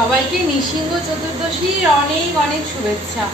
সবাইকে নৃসিংহ চতুর্দশীর অনেক অনেক শুভেচ্ছা।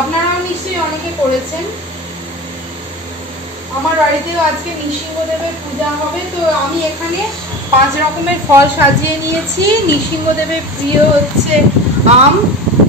আপনারাও নিশ্চয়ই অনেকে করেছেন। আমার বাড়িতেও আজকে নৃসিংহদেবের পূজা হবে, তো আমি এখানে 5 রকমের ফল সাজিয়ে নিয়েছি। নৃসিংহদেবের প্রিয় হচ্ছে আম,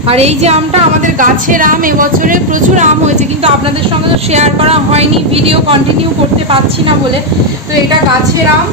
আর এই যে আমটা আমাদের গাছের আম, এবছরে প্রচুর আম হয়েছে, কিন্তু আপনাদের সঙ্গে তো শেয়ার করা হয়নি, ভিডিও কন্টিনিউ করতে পারছি না বলে। তো এটা গাছের আম,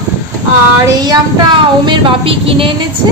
আর এই আমটা ওমের বাপি কিনে এনেছে।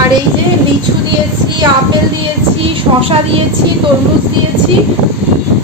আর এই যে লিচু দিয়েছি, আপেল দিয়েছি, শশা দিয়েছি, তরমুজ দিয়েছি।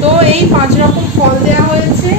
তো এই 5 রকম ফল দেওয়া হয়েছে।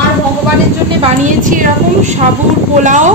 আর ভগবানের জন্য বানিয়েছি এরকম সাবুর পোলাও।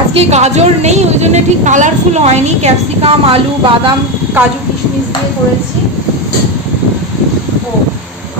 আজকে গাজর নেই, ওই জন্য ঠিক কালারফুল হয়নি। ক্যাপসিকাম, আলু, বাদাম, কাজু, কিশমিশ দিয়ে করেছি। ও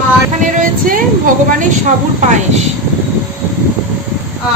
আর এখানে রয়েছে ভগবানের সাবুর পায়েস।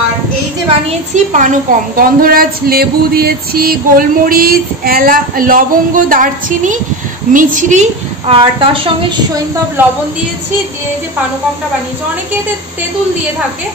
আর এই যে বানিয়েছি পানকম, গন্ধরাজ লেবু দিয়েছি, গোলমরিচ, লবঙ্গ, দারচিনি, মিছরি, আর তার সঙ্গে সৈন্ধব লবণ দিয়েছি, দিয়ে যে পানকমটা বানিয়েছি। অনেকে এতে তেঁতুল দিয়ে থাকে,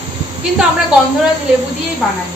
কিন্তু আমরা গন্ধরাজ লেবু দিয়েই বানাই।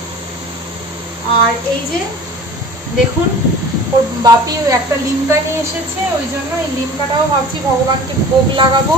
আর এই যে দেখুন, ওর বাপি একটা লিমকা নিয়ে এসেছে, ওই জন্য এই লিমকাটাও ভাবছি ভগবানকে ভোগ লাগাবো।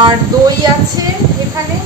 আর দই আছে এখানে।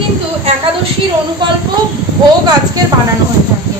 কিন্তু একাদশীর অনুকল্প ভোগ আজকে বানানো হয়ে থাকে।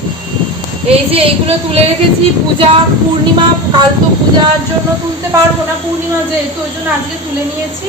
এই যে এইগুলো তুলে রেখেছি, পূজা পূর্ণিমা, কাল তো পূজার জন্য তুলতে পারবো না, পূর্ণিমা যেহেতু, ওই জন্য আজকে তুলে নিয়েছি।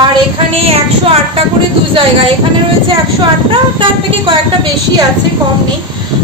আর এখানে 108টা করে 2 জায়গায়, এখানে রয়েছে 108টা, তার থেকে কয়েকটা বেশি আছে, কম নেই।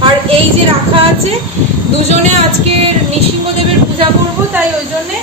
আর এই যে রাখা আছে, দুজনে আজকে নৃসিংহদেবের পূজা করব, তাই ওই জন্যে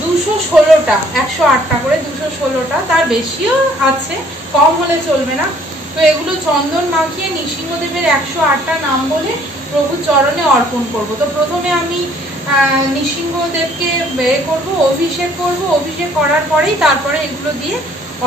216টা, 108টা করে 216টা, তার বেশিও আছে, কম হলে চলবে না। তো এগুলো চন্দন মাখিয়ে নৃসিংহদেবের 108টা নাম বলে প্রভুর চরণে অর্পণ করব। তো প্রথমে আমি নৃসিংহদেবকে করব, অভিষেক করব। অভিষেক করার পরেই তারপরে এগুলো দিয়ে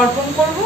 অর্পণ করব।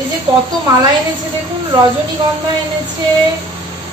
এই যে কত মালা এনেছে দেখুন, রজনীগন্ধা এনেছে,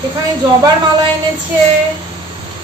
এখানে জবার মালা এনেছে,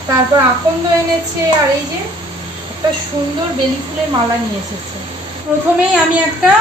তারপর আকন্দ এনেছে, আর এই যে একটা সুন্দর বেলি ফুলের মালা নিয়ে এসেছে। প্রথমেই আমি একটা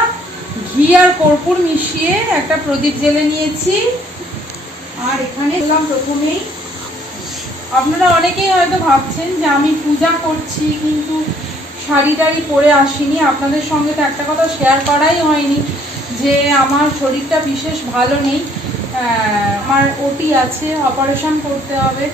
ঘি আর কর্পূর মিশিয়ে একটা প্রদীপ জ্বেলে নিয়েছি। আর এখানে প্রথমেই আপনারা অনেকেই হয়তো ভাবছেন যে আমি পূজা করছি কিন্তু শাড়ি টাড়ি পরে আসিনি। আপনাদের সঙ্গে তো একটা কথা শেয়ার করাই হয়নি যে আমার শরীরটা বিশেষ ভালো নেই, আমার ওটি আছে, অপারেশন করতে হবে।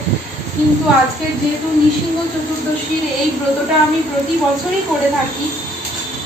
কিন্তু আজকের যেহেতু নৃসিংহ চতুর্দশীর এই ব্রতটা আমি প্রতি বছরই করে থাকি,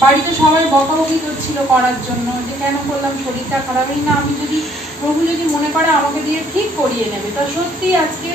বাড়িতে সবাই বকাবকি করছিল করার জন্য যে কেন করলাম, শরীরটা খারাপই না, আমি যদি প্রভু যদি মনে করে আমাকে দিয়ে ঠিক করিয়ে নেবে। তা সত্যি আজকে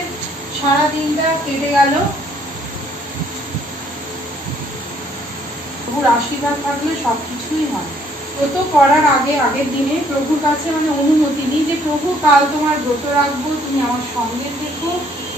সারা দিনটা কেটে গেল। প্রভুর আশীর্বাদ থাকলে সব কিছুই হয়। ব্রত করার আগের দিনে প্রভুর কাছে অনুমতি নিই যে প্রভু কাল তোমার ব্রত রাখবো, তুমি আমার সঙ্গে থেকো,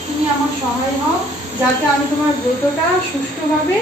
তুমি আমার সহায় হও, যাতে আমি তোমার ব্রতটা সুষ্ঠুভাবে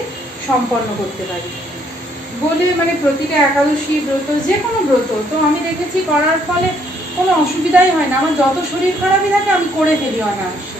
সম্পন্ন করতে পারি বলে। প্রতিটা একাদশী ব্রত, যে কোনো ব্রত তো আমি দেখেছি করার ফলে কোনো অসুবিধাই হয় না। আমার যত শরীর খারাপই থাকে আমি করে ফেলি অনায়াসে।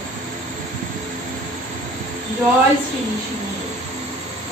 জয় শ্রী নৃসিংহ।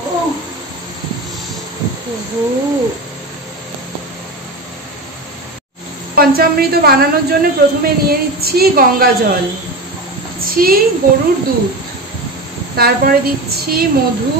ও পঞ্চামৃত বানানোর জন্য প্রথমে নিয়ে নিচ্ছি গঙ্গা জল, দিচ্ছি গরুর দুধ, তারপরে দিচ্ছি মধু,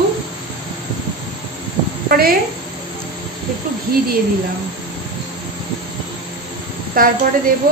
পরে একটু ঘি দিয়ে দিলাম, তারপরে দেব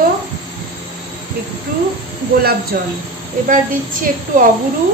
একটু গোলাপ জল, এবার দিচ্ছি একটু অগুরু,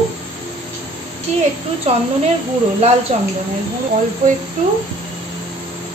একটু চন্দনের গুঁড়ো, লাল চন্দনের গুঁড়ো, অল্প একটু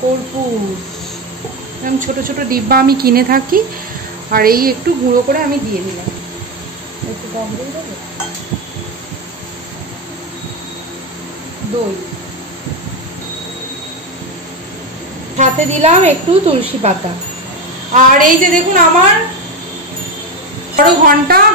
কর্পূর। এরকম ছোট ছোট ডিব্বা আমি কিনে থাকি, আর এই একটু গুঁড়ো করে আমি দিয়ে দিলাম। একটু টক দই দেবো, দই, সাথে দিলাম একটু তুলসী পাতা। আর এই যে দেখুন আমার বড়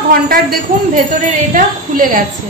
ঘন্টার দেখুন ভেতরের এটা খুলে গেছে,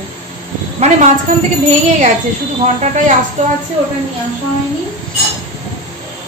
মাঝখান থেকে ভেঙে গেছে, শুধু ঘন্টাটাই আস্ত আছে, ওটা নিয়ে আসা হয়নি।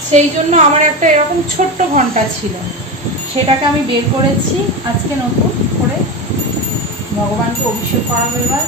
সেই জন্য আমার একটা এরকম ছোট্ট ঘন্টা ছিল, সেটাকে আমি বের করেছি আজকে নতুন করে। ভগবানকে অভিষেক করাবো এবার।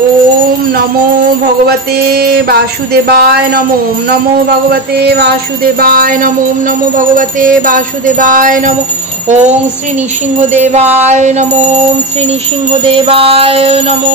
ओम नमो भगवते वासुदेवाय नमो। ओम नमो भगवते वासुदेवाय नमो। ओम नमो भगवते वासुदेवाय नमो। ओम श्री नृसिंहदेवाय नमो। ओम श्री नृसिंहदेवाय नमो।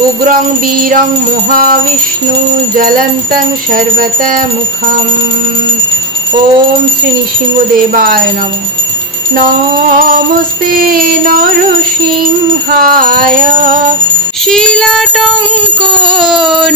उग्रं वीरं महाविष्णु ज्वलन्तं सर्वतोमुखम्। ओम श्री नृसिंहदेवाय नमो। नमस्ते नरसिंहाय शीलाटंक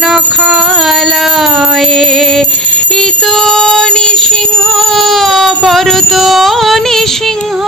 नखालये इतो नृसिंह परतो नृसिंह।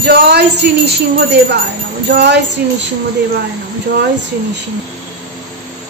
जय श्री नृसिंहदेवाय नमः। जय श्री नृसिंहदेवाय नमः। जय श्री नृसिंह।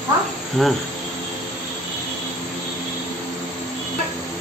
हाँ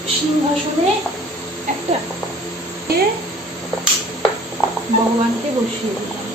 सिंहासने একটা ভগবানকে বসিয়ে দিলাম।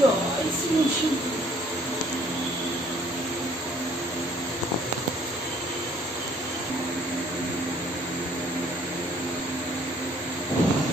জয় শ্রী নৃসিংহ।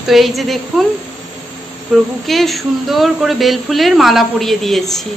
তো এই যে দেখুন প্রভুকে সুন্দর করে বেলফুলের মালা পরিয়ে দিয়েছি।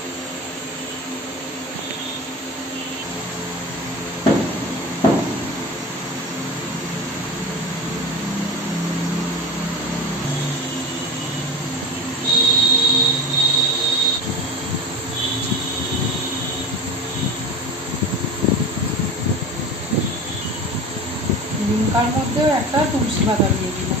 লিমকার মধ্যেও একটা তুলসী পাতা দিয়ে দিলাম।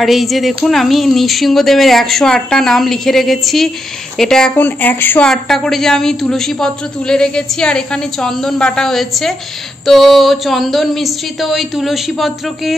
আর এই যে দেখুন আমি নৃসিংহদেবের 108টা নাম লিখে রেখেছি। এটা এখন 108টা করে যে আমি তুলসী পত্র তুলে রেখেছি। আর এখানে চন্দন বাটা হয়েছে। তো চন্দন মিশ্রিত ওই তুলসী পত্রকে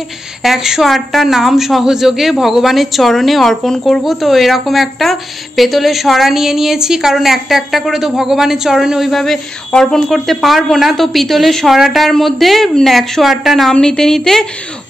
108টা নাম সহযোগে ভগবানের চরণে অর্পণ করব। তো এরকম একটা পেতলের সরা নিয়ে নিয়েছি, কারণ একটা একটা করে তো ভগবানের চরণে ওইভাবে অর্পণ করতে পারবো না। তো পিতলের সরাটার মধ্যে 108টা নাম নিতে নিতে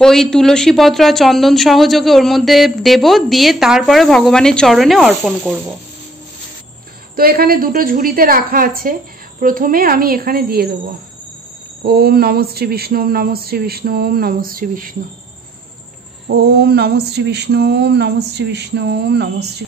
ওই তুলসী পত্র আর চন্দন সহযোগে ওর মধ্যে দেব, দিয়ে তারপরে ভগবানের চরণে অর্পণ করব। তো এখানে দুটো ঝুড়িতে রাখা আছে। প্রথমে আমি এখানে দিয়ে দেব ওম নমঃ শ্রী বিষ্ণু। ওম নমঃ শ্রী বিষ্ণু। ওম নমঃ শ্রী বিষ্ণু। ওম নমঃ শ্রী বিষ্ণু। ওম নমঃ শ্রী বিষ্ণু। ওম নমঃ শ্রী।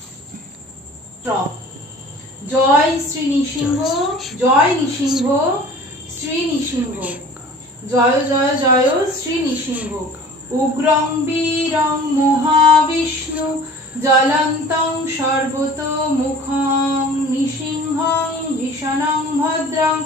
জয় শ্রী নৃসিংহ। জয় নৃসিংহ। শ্রী নৃসিংহ। জয় জয় জয় শ্রী নৃসিংহ। উগ্রং বীরং মহাবিষ্ণু জ্বলন্तं সর্বতোমুখং নৃসিংহং ভীষণং ভদ্রং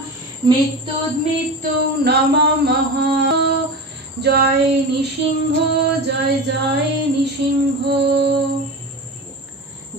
মৃত্যুর্মৃত্যুং নমামহ। জয় নৃসিংহ। জয় জয় নৃসিংহ।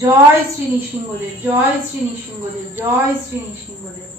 জয় শ্রী নৃসিংহদেব। জয় শ্রী নৃসিংহদেব। জয় শ্রী নৃসিংহদেব।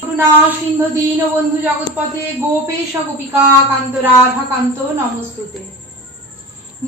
করুণা সিন্ধু দীনবন্ধু জগৎপতে গোপেশ গোপিকা কান্ত রাধা কান্ত নমস্তুতে।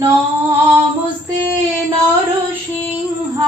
নমস্তে নরসিংহায়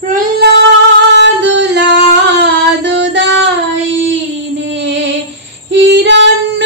প্রহ্লাদুলাদুদায়িনে হিরণ্যকশিপুর্বক্ষঃ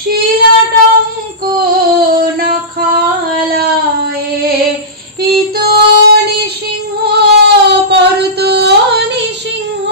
শিলাটঙ্ক নখালয়ে ইতো নৃসিংহ পরতো নৃসিংহ।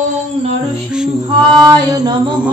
ওং নরসিংহায় নমঃ।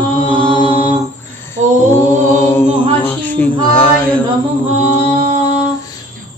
ওম মহাসিংহায় নমঃ।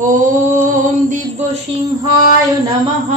ওম দিব্যসিংহায় নমঃ।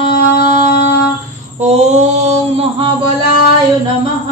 ওম মহাবলায় নমঃ।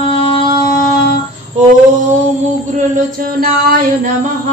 ওম উগ্রলোচনায় নমঃ।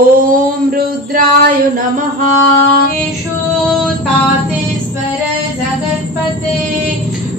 ওম রুদ্রায় নমঃ। এষো তাতেশ্বর জগৎপতে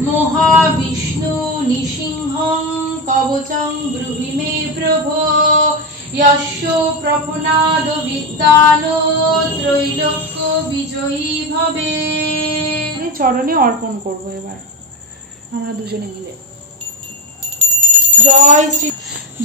মহাবিষ্ণু নৃসিংহং কবচং ব্রুহি মে প্রভো यस्य प्रपुनाद विद्यानो त्रैलोक्य विजयी भवे। চরণে অর্পণ করব এবার আমরা দুজনে মিলে। জয় শ্রী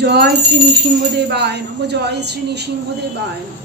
জয় শ্রী নৃসিংহদেবায় নমঃ, জয় শ্রী নৃসিংহদেবায় নমঃ,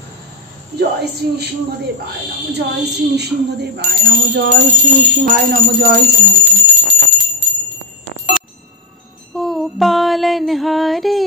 জয় শ্রী নৃসিংহদেবায় নমঃ, জয় শ্রী নৃসিংহদেবায় নমঃ, জয় শ্রী নৃসিংহায় নমঃ, জয় শ্রী। ओ पालनहारे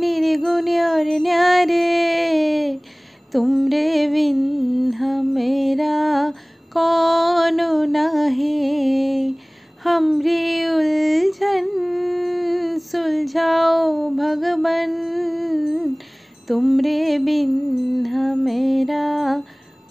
निर्गुण और न्यारे, तुमरे बिन हमेरा कौन नाहे, हमरी उलझन सुलझाओ भगवन, तुमरे बिन हमेरा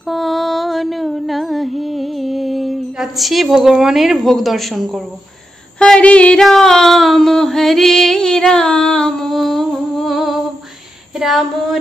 कौन नाहे। যাচ্ছি ভগবানের ভোগ দর্শন করব। हरे राम राम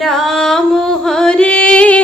राम हरे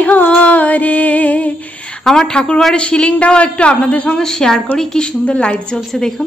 हरे। আমার ঠাকুরঘরের সিলিংটাও একটু আপনাদের সঙ্গে শেয়ার করি। কি সুন্দর লাইট জ্বলছে দেখুন,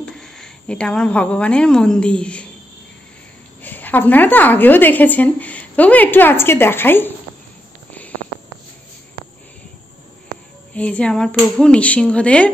এটা আমার ভগবানের মন্দির। আপনারা তো আগেও দেখেছেন, তবু একটু আজকে দেখাই। এই যে আমার প্রভু নৃসিংহদেব।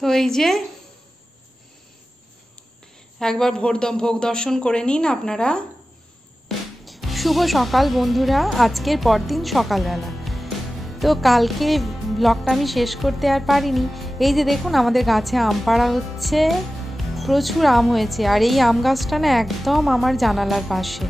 তো এই যে একবার ভোগ দর্শন করে নিন আপনারা। শুভ সকাল বন্ধুরা, আজকের পরদিন সকালবেলা। তো কালকে ব্লগটা আমি শেষ করতে আর পারিনি। এই যে দেখুন আমাদের গাছে আম পাড়া হচ্ছে, প্রচুর আম হয়েছে। আর এই আম গাছটা না একদম আমার জানালার পাশে।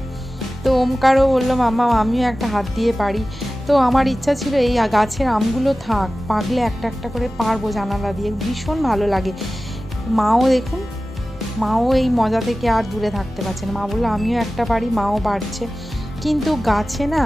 তো ওমকারও বললো মাম্মা আমিও একটা হাত দিয়ে পারি। তো আমার ইচ্ছা ছিল এই গাছের আমগুলো থাক, পাকলে একটা একটা করে পারবো জানালা দিয়ে, ভীষণ ভালো লাগে। মাও দেখুন, মাও এই মজা থেকে আর দূরে থাকতে পারছে না। মা বললো আমিও একটা পারি, মাও পারছে। কিন্তু গাছে না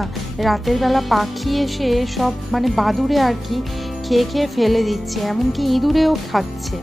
রাতের বেলা পাখি এসে সব মানে বাদুড়ে আর কি খেয়ে খেয়ে ফেলে দিচ্ছে, এমনকি ইঁদুরেও খাচ্ছে।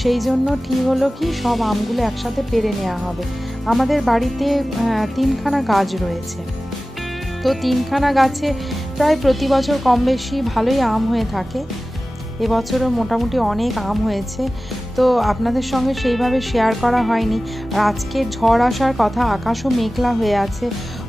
সেই জন্য ঠিক হলো কি সব আমগুলো একসাথে পেরে নেওয়া হবে। আমাদের বাড়িতে 3খানা গাছ রয়েছে। তো 3খানা গাছে প্রায় প্রতি বছর কম বেশি ভালোই আম হয়ে থাকে। এবছরও মোটামুটি অনেক আম হয়েছে। তো আপনাদের সঙ্গে সেইভাবে শেয়ার করা হয়নি। আর আজকে ঝড় আসার কথা, আকাশও মেঘলা হয়ে আছে,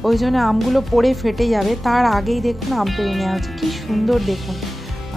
ওই জন্য আমগুলো পড়ে ফেটে যাবে। তার আগেই দেখুন আম পেড়ে নেওয়া হচ্ছে। কি সুন্দর দেখুন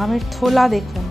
আমের থোলা দেখুন।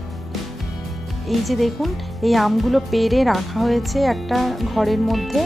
এই যে দেখুন এই আমগুলো পেড়ে রাখা হয়েছে একটা ঘরের মধ্যে।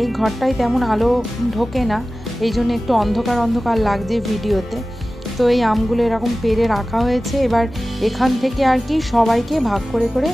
এই ঘরটায় তেমন আলো ঢোকে না, এই জন্য একটু অন্ধকার অন্ধকার লাগছে ভিডিওতে। তো এই আমগুলো এরকম পেড়ে রাখা হয়েছে। এবার এখান থেকে আর কি সবাইকে ভাগ করে করে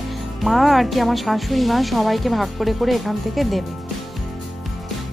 মা আর কি আমার শাশুড়ি মা সবাইকে ভাগ করে করে এখান থেকে দেবে।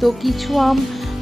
তো কিছু আম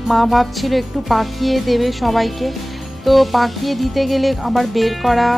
মা ভাবছিল একটু পাকিয়ে দেবে সবাইকে। তো পাকিয়ে দিতে গেলে আবার বের করা,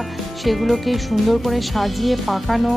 সেগুলোকে সুন্দর করে সাজিয়ে পাকানো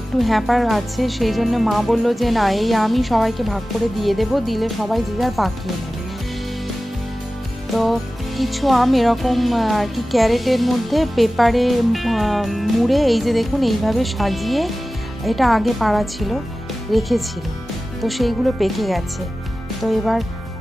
একটু হ্যাপার আছে। সেই জন্য মা বলল যে না, এই আমি সবাইকে ভাগ করে দিয়ে দেব, দিলে সবাই যে যার পাকিয়ে নেবে। তো কিছু আম এরকম আর কি ক্যারেটের মধ্যে পেপারে মুড়ে এই যে দেখুন এইভাবে সাজিয়ে, এটা আগে পাড়া ছিল রেখেছিল, তো সেইগুলো পেকে গেছে। তো এবার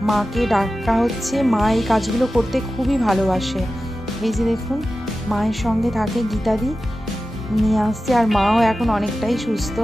মাকে ডাকা হচ্ছে। মা এই কাজগুলো করতে খুবই ভালোবাসে। এই যে দেখুন মায়ের সঙ্গে থাকে গীতাদি, নিয়ে আসছে। আর মাও এখন অনেকটাই সুস্থ।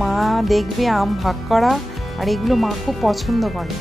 মা দেখবে আম ভাগ করা, আর এগুলো মা খুব পছন্দ করে।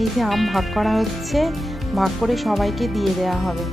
এই যে আম ভাগ করা হচ্ছে, ভাগ করে সবাইকে দিয়ে দেওয়া হবে।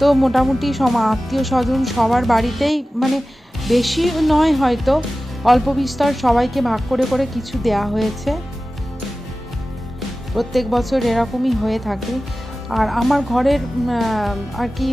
তো মোটামুটি সব আত্মীয় স্বজন সবার বাড়িতেই, মানে বেশি নয় হয়তো, অল্প বিস্তর সবাইকে ভাগ করে করে কিছু দেয়া হয়েছে। প্রত্যেক বছর এরকমই হয়ে থাকে। আর আমার ঘরের আর কি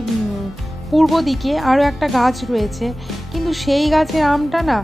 পূর্ব দিকে আরও একটা গাছ রয়েছে, কিন্তু সেই গাছের আমটা না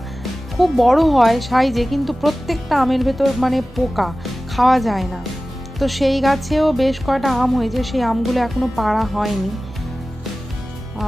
খুব বড় হয় সাইজে, কিন্তু প্রত্যেকটা আমের ভেতর মানে পোকা, খাওয়া যায় না। তো সেই গাছেও বেশ কয়টা আম হয়েছে, সেই আমগুলো এখনও পাড়া হয়নি।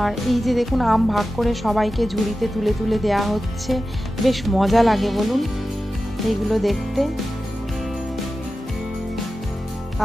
আর এই যে দেখুন আম ভাগ করে সবাইকে ঝুড়িতে তুলে তুলে দেওয়া হচ্ছে। বেশ মজা লাগে বলুন এইগুলো দেখতে।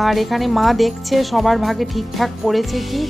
আর এখানে মা দেখছে সবার ভাগে ঠিকঠাক পড়েছে কি।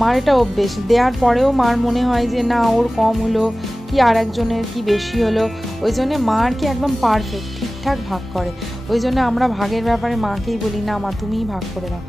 মার এটা অভ্যেস, দেওয়ার পরেও মার মনে হয় যে না ওর কম হলো কি আর একজনের কি বেশি হলো, ওই জন্যে মা আর কি একদম পারফেক্ট ঠিকঠাক ভাগ করে। ওই জন্য আমরা ভাগের ব্যাপারে মাকেই বলি না মা তুমিই ভাগ করে দাও।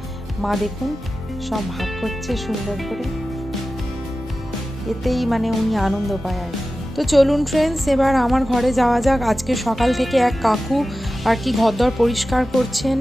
মা দেখুন সব ভাগ করছে সুন্দর করে, এতেই মানে উনি আনন্দ পায় আর কি। তো চলুন ফ্রেন্ডস, এবার আমার ঘরে যাওয়া যাক। আজকে সকাল থেকে এক কাকু আর কি ঘরদর পরিষ্কার করছেন।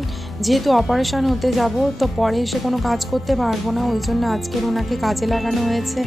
যেহেতু অপারেশন হতে যাব, তো পরে এসে কোনো কাজ করতে পারবো না, ওই জন্য আজকের ওনাকে কাজে লাগানো হয়েছে।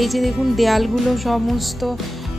এই যে দেখুন দেয়ালগুলো সমস্ত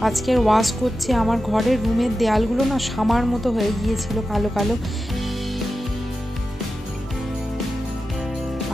আজকের ওয়াশ করছি। আমার ঘরের রুমের দেয়ালগুলো না সামার মতো হয়ে গিয়েছিল, কালো কালো।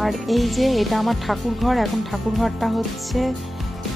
আর এই যে এটা আমার ঠাকুর ঘর। এখন ঠাকুর ঘরটা হচ্ছে,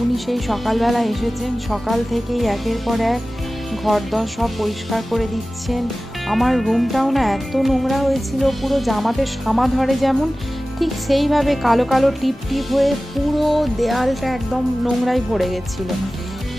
উনি সেই সকালবেলা এসেছেন, সকাল থেকেই একের পর এক ঘর দর সব পরিষ্কার করে দিচ্ছেন। আমার রুমটাও না এত নোংরা হয়েছিল, পুরো জামাতে সামা ধরে যেমন, ঠিক সেইভাবে কালো কালো টিপ টিপ হয়ে পুরো দেয়ালটা একদম নোংরায় ভরে গেছিলো।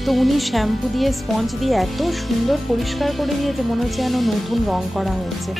তো উনি শ্যাম্পু দিয়ে স্পঞ্জ দিয়ে এত সুন্দর পরিষ্কার করে দিয়েছে, মনে হচ্ছে যেন নতুন রং করা হয়েছে।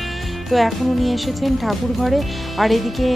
তো এখন উনি এসেছেন ঠাকুর ঘরে। আর এদিকে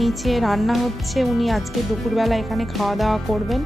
নিচে রান্না হচ্ছে, উনি আজকে দুপুরবেলা এখানে খাওয়া দাওয়া করবেন।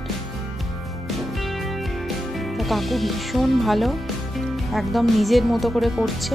তো কাকু ভীষণ ভালো, একদম নিজের মতো করে করছে।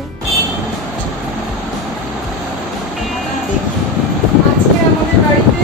আজকে আমাদের বাড়িতে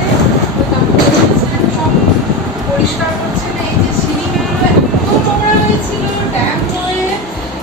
সব পরিষ্কার করছেন। এই যে সিঁড়িগুলো এত নোংরা হয়েছিল ড্যাম হয়ে,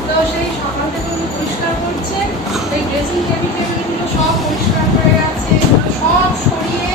তো সেই সকাল থেকে উনি পরিষ্কার করছেন। এই ড্রেসিং টেবিলগুলো সব পরিষ্কার করে গেছে, এগুলো সব সরিয়ে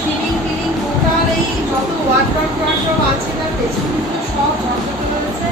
সিলিং টিলিং টোটাল এই যত ওয়ার্ড্রপ আছে তার পেছনগুলো সব ঝাঁপ করে গেছে।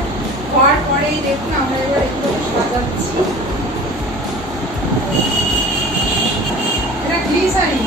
হওয়ার পরেই দেখুন আমরা এবার এগুলো সাজাচ্ছি। এটা গ্লিসারিন,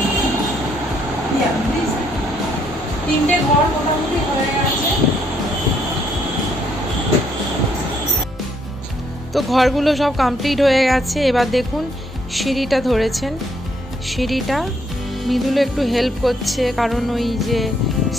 তিনটে ঘর মোটামুটি হয়ে গেছে। তো ঘরগুলো সব কমপ্লিট হয়ে গেছে। এবার দেখুন সিঁড়িটা ধরেছেন, সিঁড়িটা মৃদুল একটু হেল্প করছে, কারণ ওই যে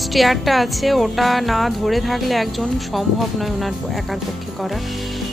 স্টেয়ারটা আছে ওটা না ধরে থাকলে একজন সম্ভব নয় ওনার একার পক্ষে করা।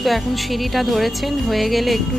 তো এখন সিঁড়িটা ধরেছেন, হয়ে গেলে একটু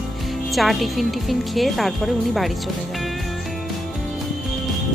চা টিফিন খেয়ে তারপরে উনি বাড়ি চলে যাবেন।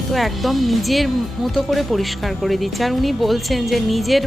তো একদম নিজের মতো করে পরিষ্কার করে দিচ্ছে। আর উনি বলছেন যে নিজের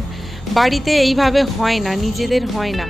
বাড়িতে এইভাবে হয় না, নিজেদের হয় না।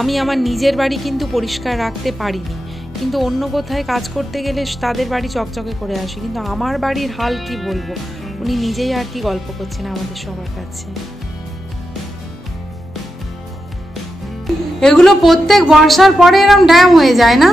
আমি আমার নিজের বাড়ি কিন্তু পরিষ্কার রাখতে পারিনি, কিন্তু অন্য কোথায় কাজ করতে গেলে তাদের বাড়ি চকচকে করে আসে, কিন্তু আমার বাড়ির হাল কি বলবো। উনি নিজেই আর কি গল্প করছেন আমাদের সবার কাছে। এগুলো প্রত্যেক বর্ষার পরে এরকম ড্যাম হয়ে যায় না?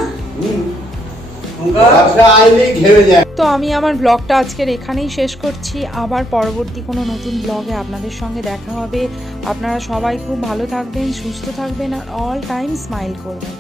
তো আমি আমার ব্লগটা আজকের এখানেই শেষ করছি। আবার পরবর্তী কোনো নতুন ব্লগে আপনাদের সঙ্গে দেখা হবে। আপনারা সবাই খুব ভালো থাকবেন, সুস্থ থাকবেন আর অল টাইম স্মাইল করবেন।